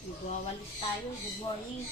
Magwawalis tayo. Good morning.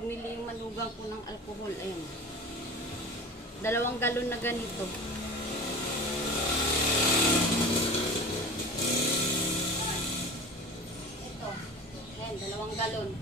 Bumili yung manugang ko ng alcohol. Ayun. 2 galon na ganito. Ito. Ayan, 2 galon.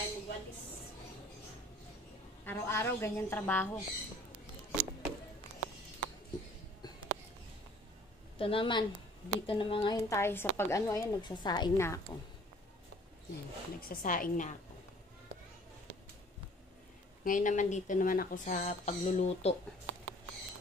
tayo magwalis. Araw-araw, ganyan trabaho. Ito naman, dito naman ngayon tayo sa pag-ano, ayan, nagsasaing na ako. Ayan, nagsasaing na ako. Ngayon naman dito naman ako sa pagluluto.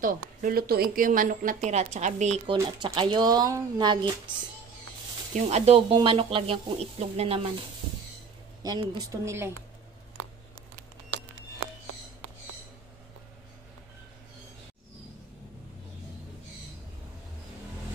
Ito, lulutuin ko yung manok na tira, tsaka bacon, at tsaka yung nuggets. Yung adobong manok, lagyan kong itlog na naman. Yan gusto nila eh.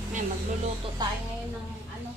Ngayon, magluluto tayo ngayon ng ano,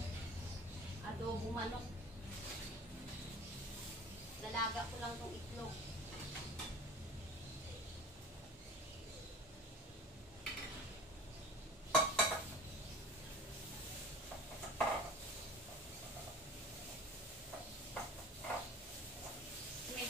adobong manok. Lalaga ko lang tong itlog.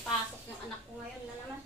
Pasok yung anak ko ngayon na naman.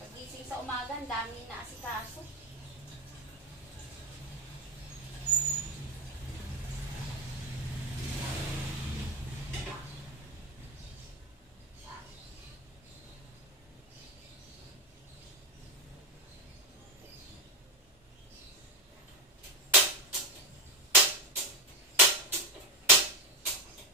Pagising sa umaga, ang dami na asikaso.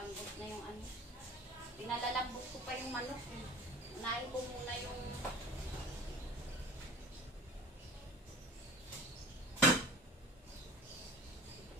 Lambot na yung ano. Pinalalambot ko pa yung manok. Unahin ko muna yung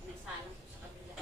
nasalang ko sa kabila.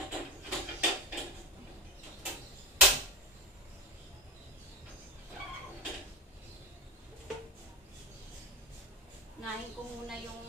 Unahin ko muna yung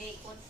bacon.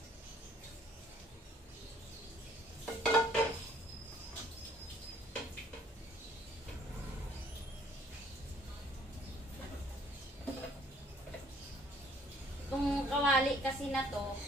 Itong kawali kasi na to,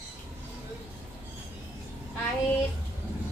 kahit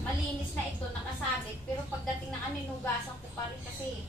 malinis na ito, nakasabit, pero pagdating ng ano, inugasan ko pa rin kasi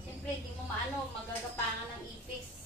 siyempre hindi mo maano, magagapangan ng ipis.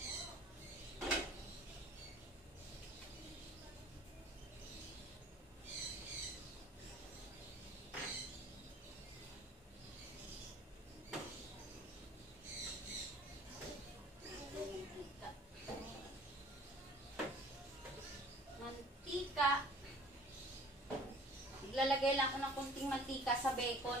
Lalagay lang ako ng konting mantika sa bacon.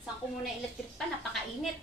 Saan ko muna electric pa, napakainit.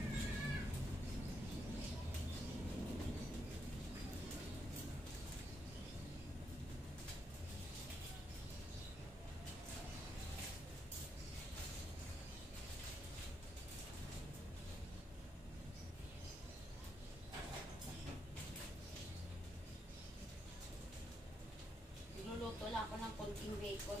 ako ng konting bacon.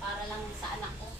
Para lang sa anak ko.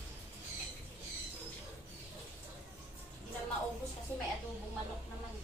Hindi na maubos kasi may adobong manok naman.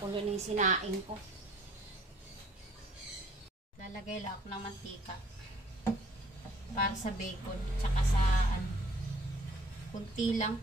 Pulo na yung sinaing ko. Lalagay lang ako ng mantika para sa bacon tsaka sa kunti lang.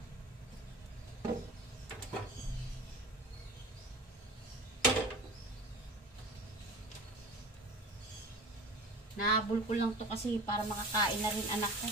Nahabol ko lang to kasi para makakain na rin anak ko.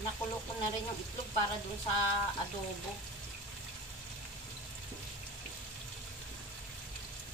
Pinakulo ko na rin yung itlog para dun sa adobo.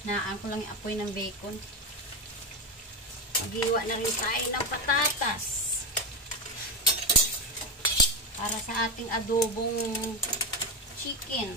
Naan ko lang yung apoy ng bacon. Maghiwa na rin tayo ng patatas. Para sa ating adobong chicken.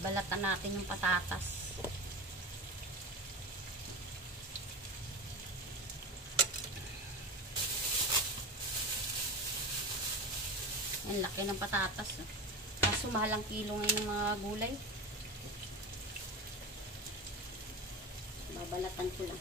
Babalatan natin yung patatas. Ang laki ng patatas. Kaso mahal ang kilo ngayon ng mga gulay. Babalatan ko lang.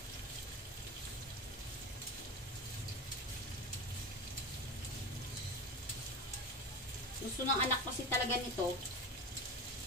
Gusto ng anak kasi talaga nito.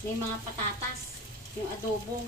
May mga patatas. Yung adobo.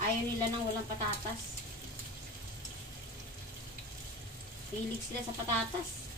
Ayaw nila nang walang patatas. Hilig sila sa patatas.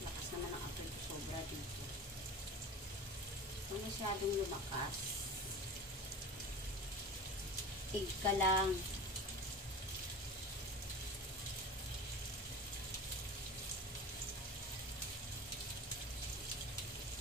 Lakas naman ang apoy. Sobra dito. Kung masyadong lumakas, tig ka lang.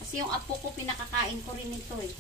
Kasi yung apo ko, pinakakain ko rin ito eh.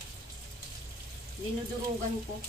Dinudurugan ko.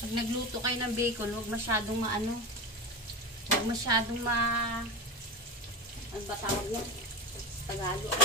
Pag nagluto kayo ng bacon, huwag masyadong maano. Huwag masyadong ano ba tawag mo? Tagalog.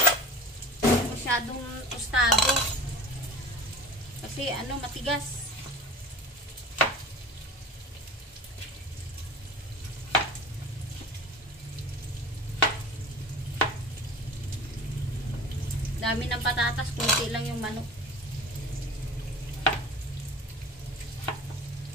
Huwag masyadong tostado. Kasi ano, matigas. Dami ng patatas, kunti lang yung manok.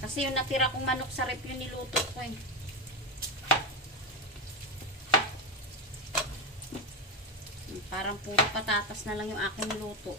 Kasi yung natira kong manok sa rep yung niluto ko eh. Parang puro patatas na lang yung aking niluto.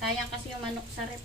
Sayang kasi yung manok sa rep.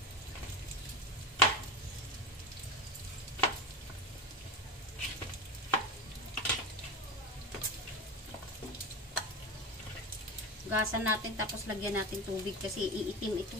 Gasan natin tapos lagyan natin tubig kasi iitim ito.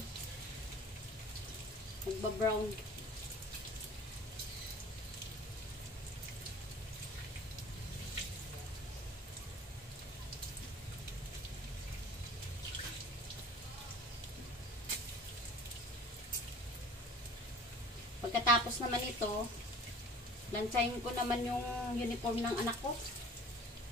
Magba-brown. Pagkatapos naman ito, lansayin ko naman yung uniform ng anak ko.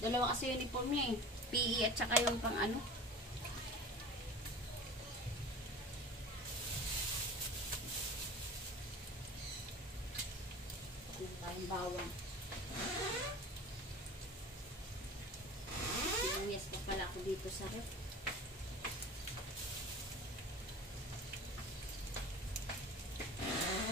Dalawa kasi uniform niya eh. PE at saka yung pang ano. Yung tayong bawang. Sinungyas pa pala ako dito sa rep.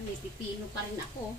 May pipino pa rin ako.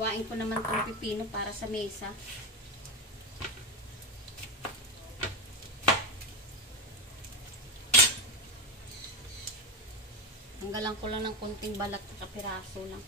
Luwain ko naman itong pipino para sa mesa. Tanggalan ko lang ng konting balat at kapiraso lang.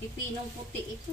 Pipinong puti ito.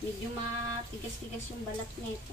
Medyo matigas-tigas yung balat nito.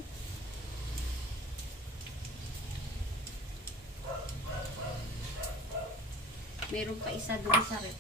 Meron pa isa doon sa rep.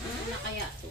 Ano na kaya to?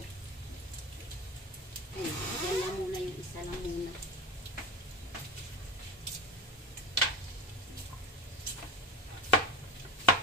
Ayun, yan lang muna yung isa lang muna.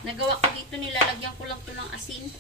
Nagawa ko dito, nilalagyan ko lang to ng asin.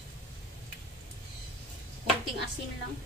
Konting asin lang.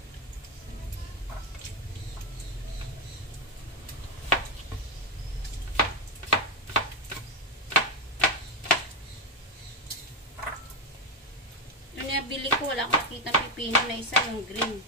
Ito na bili ko, wala akong nakita pipino na isa, yung green.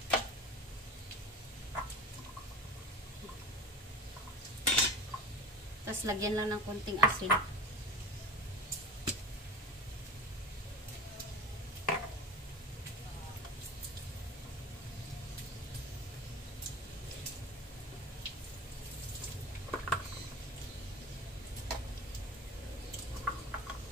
Tapos lagyan lang ng konting asin.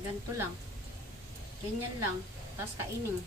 Ganito lang. Ganyan lang. Tapos kainin.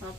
Hop.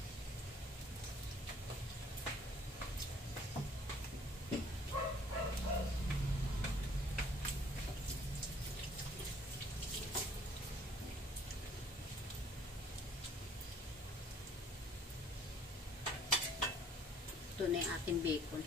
Ito na yung ating bacon.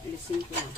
Alisin ko lang.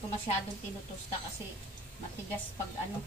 Ito masyadong tinutusta kasi matigas pag ano.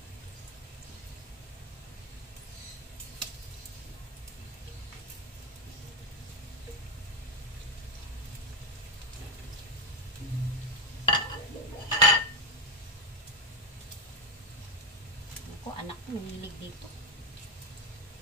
Anak ko, humilig dito.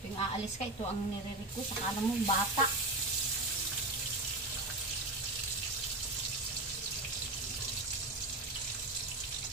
Ito yung aalis ka, ito ang nire-request. Akala mo, bata.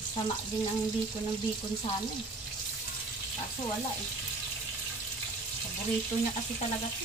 Sama din ang bacon ng bacon sana eh. Kaso wala eh. Paborito niya kasi talaga ito.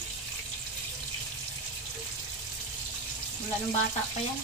Wala ng bata pa yan.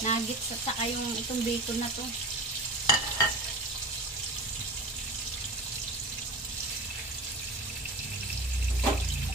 Nuggets at saka yung itong bacon na to.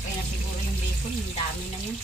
Okay na siguro yung bacon. Ang dami na yun.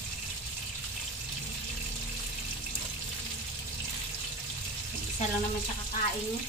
Isa lang naman siya kakain niya.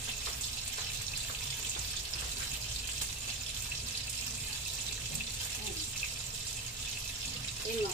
Yun o.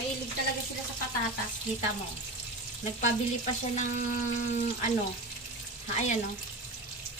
Mahilig talaga sila sa patatas. Kita mo. Nagpabili pa siya ng ano. Ayan o.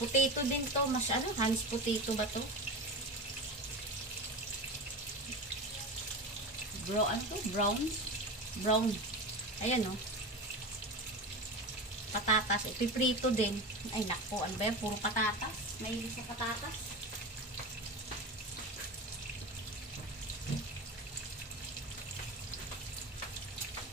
Potato din to. Mas ano, Hans potato ba to? ano to? Brown. Brown. Ayan, oh. Patatas. Ipiprito din. Ay, nako. Ano ba yan? Puro patatas. Mahilig sa patatas.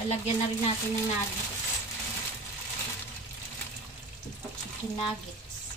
Lalagyan na rin natin ng nuggets. Chicken nuggets.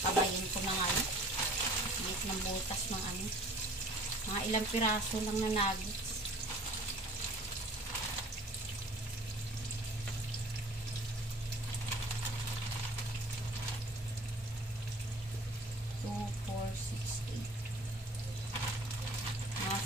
Pabayin ko na nga yun. Higit ng butas ng ano. Mga ilang piraso lang na nuggets.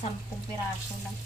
Mga 10 piraso lang.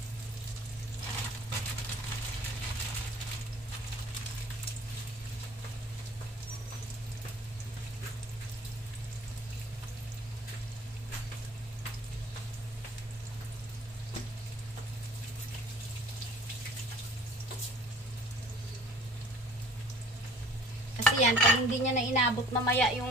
Kasi yan, pag hindi niya na inabot mamaya yung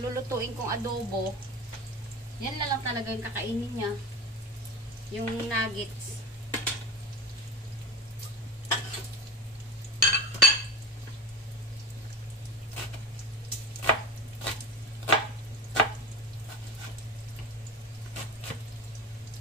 lulutuin kong adobo, yan na lang talaga yung kakainin niya. Yung nuggets.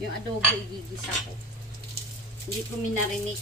Yung adobo igigisa ko. Hindi ko minarinig.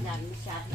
Dami masyado.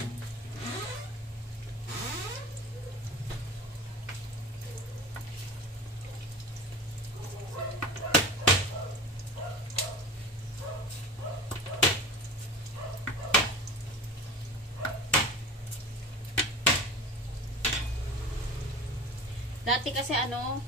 Dati kasi ano,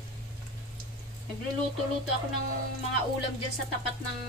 nagluluto-luto ako ng mga ulam dyan sa tapat ng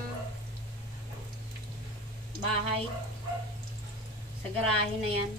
bahay. Sa garahe na yan.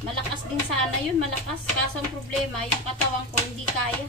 Malakas din sana yun, malakas. Kaso ang problema, yung katawan ko hindi kaya.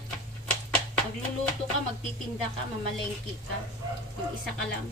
Magluluto ka, magtitinda ka, mamalengke ka. Yung isa ka lang.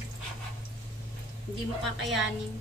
Hindi mo kakayanin.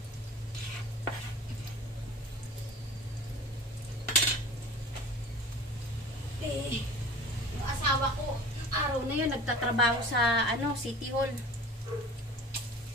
Yung asawa ko, araw na yun, nagtatrabaho sa ano, City Hall.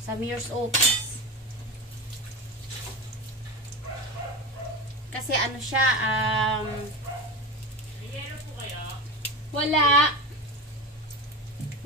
Sa mayor's office. Kasi ano siya, wala.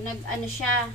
Ano siya,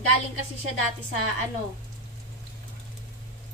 galing kasi siya dati sa ano,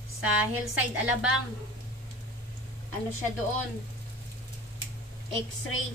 sa Hillside, Alabang. Ano siya doon, X-ray.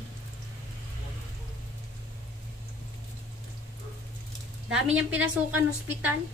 Dami niyang pinasukan hospital.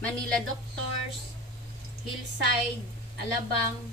Manila Doctors, Hillside, Alabang,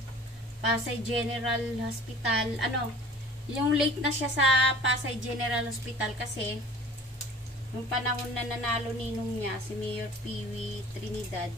Pasay General Hospital. Ano, yung late na siya sa Pasay General Hospital kasi yung panahon na nanalo ninong niya, si Mayor Piwi Trinidad,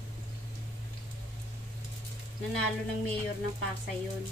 nanalo ng mayor ng Pasay yun.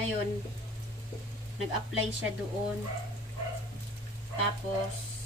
Ngayon, nag-apply siya doon. Tapos,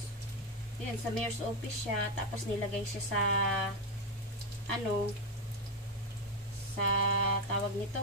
yun, sa mayor's office siya. Tapos, nilagay siya sa, ano, sa, tawag nito,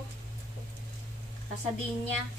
Pasadena.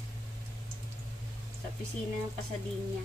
Sa opisina ng Pasadena.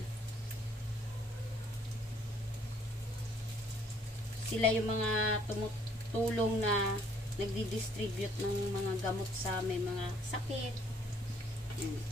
Sila yung mga tumutulong na nagdi-distribute ng mga gamot sa may mga sakit.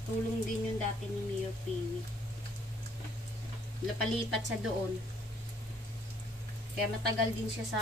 Tulong din yung dati ni Mayor Piwi. Napalipat siya doon. Kaya matagal din siya sa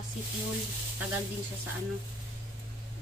City Hall. Tagal din siya sa ano.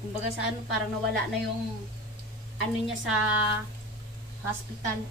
Kumbaga sa ano, parang nawala na yung ano niya sa hospital.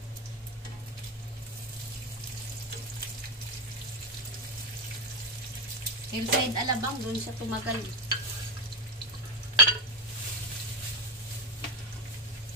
Hillside, Alabang, doon siya tumagal.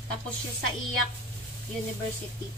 Tapos siya sa IAC University.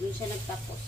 Doon siya nagtapos.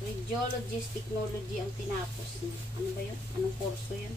Radiologist Technology ang tinapos niya. Ano ba yun? Anong kurso yun?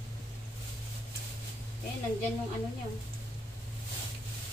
Eh, nandyan yung ano niya.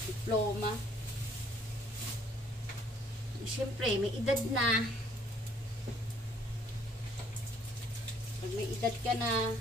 diploma. Siyempre, may edad na. Pag may edad ka na,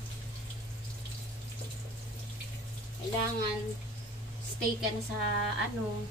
kailangan stay ka na sa ano.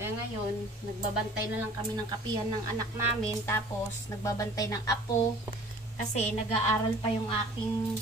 Kaya ngayon, nagbabantay na lang kami ng kapihan ng anak namin. Tapos, nagbabantay ng apo. Kasi, nag-aaral pa yung aking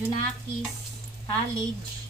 Junakis college.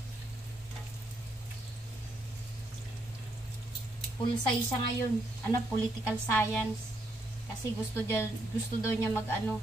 Pulsay siya ngayon. Political science. Kasi gusto daw niya mag-law.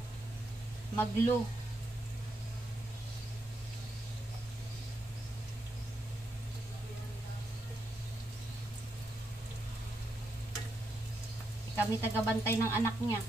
Kami tagabantay ng anak niya.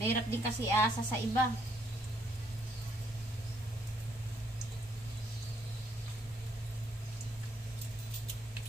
Mahirap din kasi asa sa iba.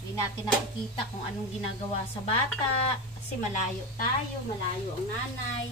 Hindi natin nakikita kung anong ginagawa sa bata. Kasi malayo tayo, malayo ang nanay.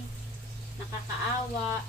Nakakaawa.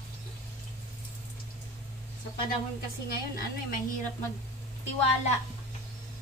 Sa panahon kasi ngayon, mahirap magtiwala.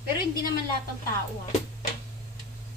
Pero hindi naman lahat ng tao,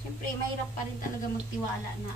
Siyempre, mahirap pa rin talaga magtiwala na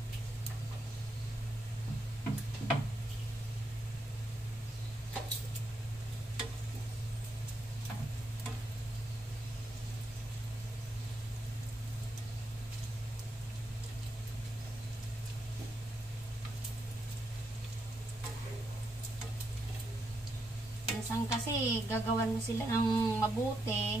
minsan kasi gagawan mo sila ng mabuti,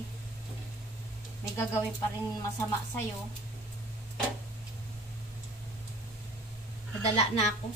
may gagawin pa rin masama sa'yo. Nadala na ako.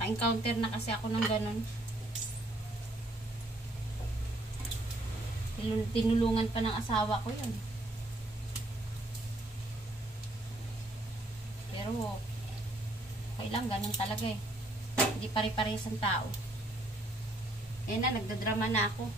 Ka-encounter na kasi ako ng ganun. Tinulungan pa ng asawa ko yun. Pero, okay lang, ganun talaga Hindi pare-parehas ang tao. Nagdadrama na ako.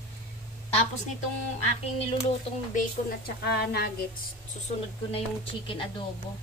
Tapos nitong aking nilulutong bacon at saka nuggets, susunod ko na yung chicken adobo.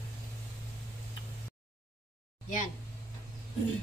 Yan.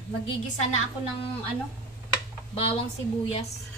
Magigisa na ako ng bawang sibuyas.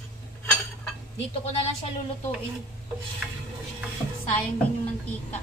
Dito ko na lang siya lulutuin. Sayang din yung mantika.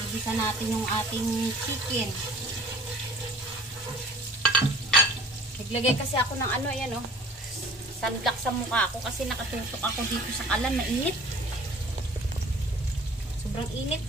Gigisa natin yung ating chicken. Naglagay kasi ako ng sunblock sa mukha ko kasi nakatutok ako dito sa kalan na init. Sobrang init.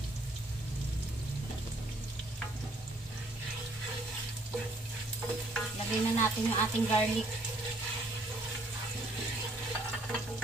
Lagay na natin yung ating garlic.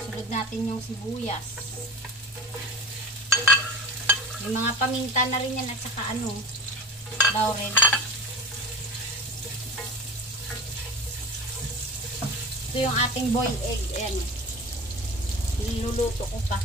Sunod natin yung sibuyas. May mga paminta na rin yan at saka laurel. Ito yung ating boiled egg. Ayan. Niluluto ko pa.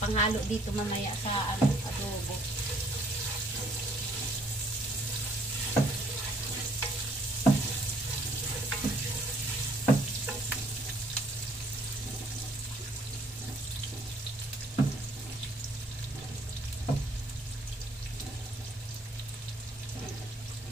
Panghalo dito mamaya sa adobo.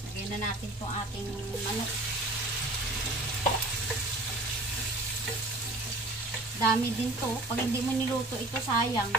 Lagyan na natin itong ating manok. Dami din to. Pag hindi mo niluto ito, sayang.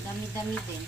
Dami-dami din.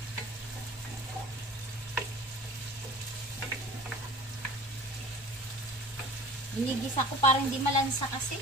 Binigisa ko para hindi malansa kasi.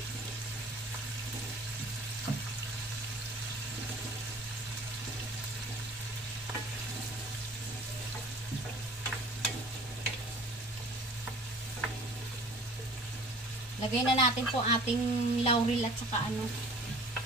Lagay na natin po ating laurel at saka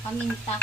paminta.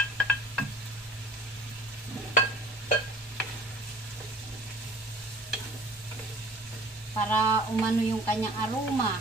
Para umano yung kanyang aroma.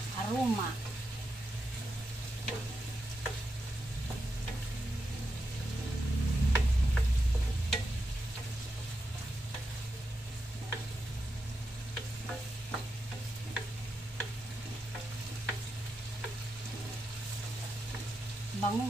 bango.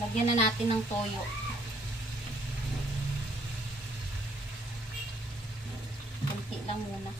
Lagyan na natin ng toyo. Kunti lang muna.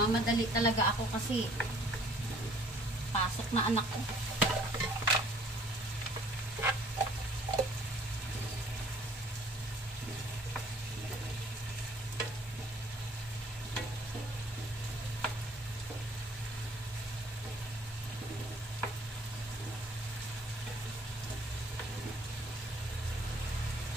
Mamadali talaga ako kasi pasok na anak ko.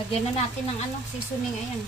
Lagyan na natin ng seasoning. Ayan.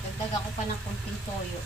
Dagdagan ko pa ng konting toyo.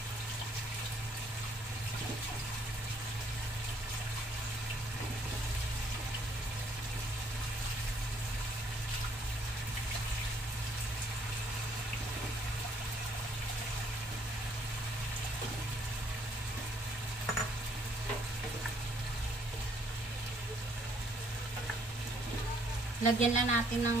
Lagyan lang natin ng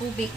tubig.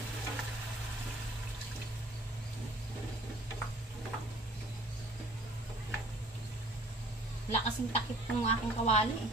Wala kasing takip ng aking kawali eh.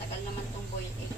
Tagal naman tong boil egg.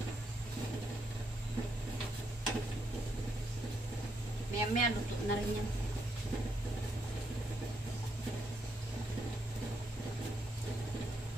Maya-maya, luto na rin yan.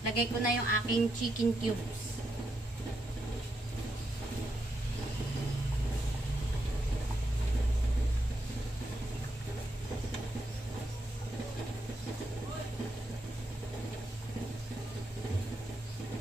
Lagay ko na yung aking chicken cubes.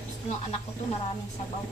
Gusto ng anak ko to, maraming sabaw.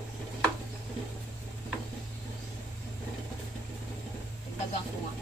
Dagang ko nga.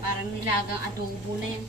Parang nilagang adobo na yan.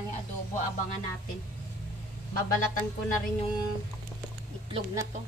lang yung adobo. Abangan natin. Babalatan ko na rin yung itlog na to.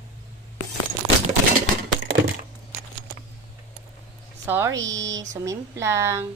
Sorry, sumimplang.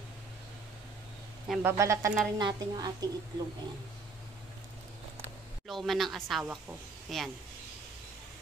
Yan, babalatan na rin natin yung ating itlog. Ayan. Diploma ng asawa ko. Ayan.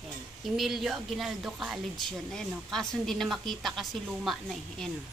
Ayan. Emilio Aguinaldo College yan. Ayan, oh. Kaso hindi na makita kasi luma na eh. Ayan, oh.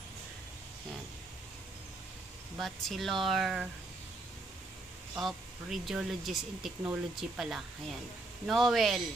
Ayan. Bachelor of Radiologist in Technology pala. Ayan. Noel.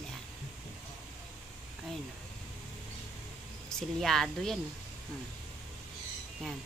Ayan. Ayan. Silyado yan. Ayan.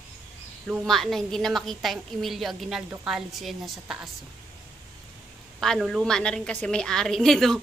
Luma na. Hindi na makita yung Emilio Aguinaldo College. Ayan, nasa taas. Oh. Paano? Luma na rin kasi may-ari nito.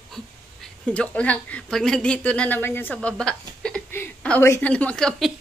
Joke lang. Pag nandito na naman yan sa baba, away na naman kami.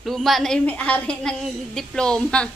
Luma na yung may-ari ng diploma.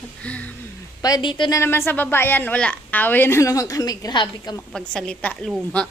Pag dito na naman sa baba yan, wala. Away na naman kami. Grabe ka makapagsalita. Luma.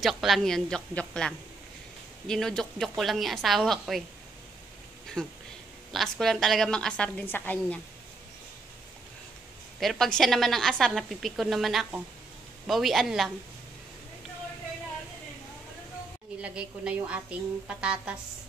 Joke lang yun. Joke lang. Ginujok-jok ko lang yung asawa ko eh. Lakas ko lang talaga mang-asar din sa kanya. Pero pag siya naman ang asar, napipikon naman ako. Bawian lang. Nilagay ko na yung ating patatas.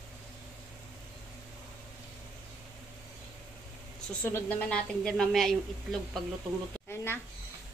Susunod naman natin dyan mamaya yung itlog pag lutong-lutong. Ayan na.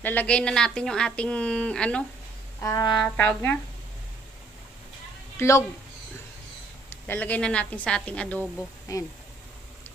Lalagay na natin yung ating tawag nga, itlog. Lalagay na natin sa ating adobo. Ayan.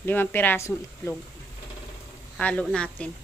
5 pirasong itlog. Halo natin.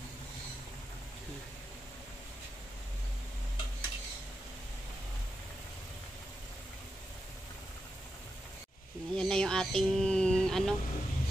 Ayan na yung ating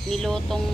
nilutong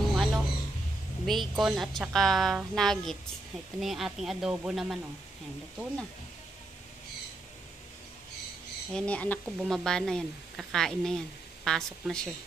bacon at saka nuggets. Ito na yung ating adobo naman, oh. Ayan, luto na. Ayan na yung anak ko, bumaba na yan. Kakain na yan. Pasok na siya.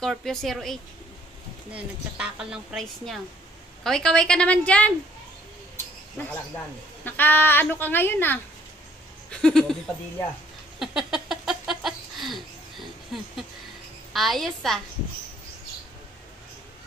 Scorpio 08. Nagtatakal ng price niya. Kaway-kaway ka naman dyan. Nakalakdan. Naka-ano ka ngayon ah. Bobby Padilla. Ayos ah.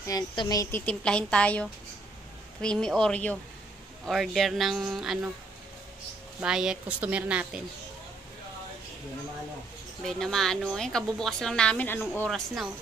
Ayan, ito may titimplahin tayo. Creamy Oreo. Order ng bayad customer natin. Benamano. Ayan, kabubukas lang namin. Anong oras na oh.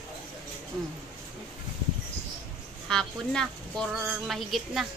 Hapon na. Or mahigit na.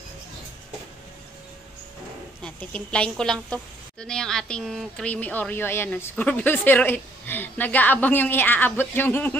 Ayan, titimplahin ko lang to. Ito na yung ating creamy Oreo. Ayan, Scorpio 08. Nag-aabang yung iaabot yung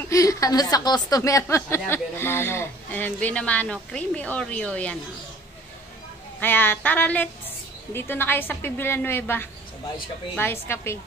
sa customer. Ayan, Benamano. Ayan, Benamano. Creamy Oreo. Yan. Kaya, tara let's. Dito na kayo sa Villanueva. Sa Bayes Cafe. Bayes Cafe.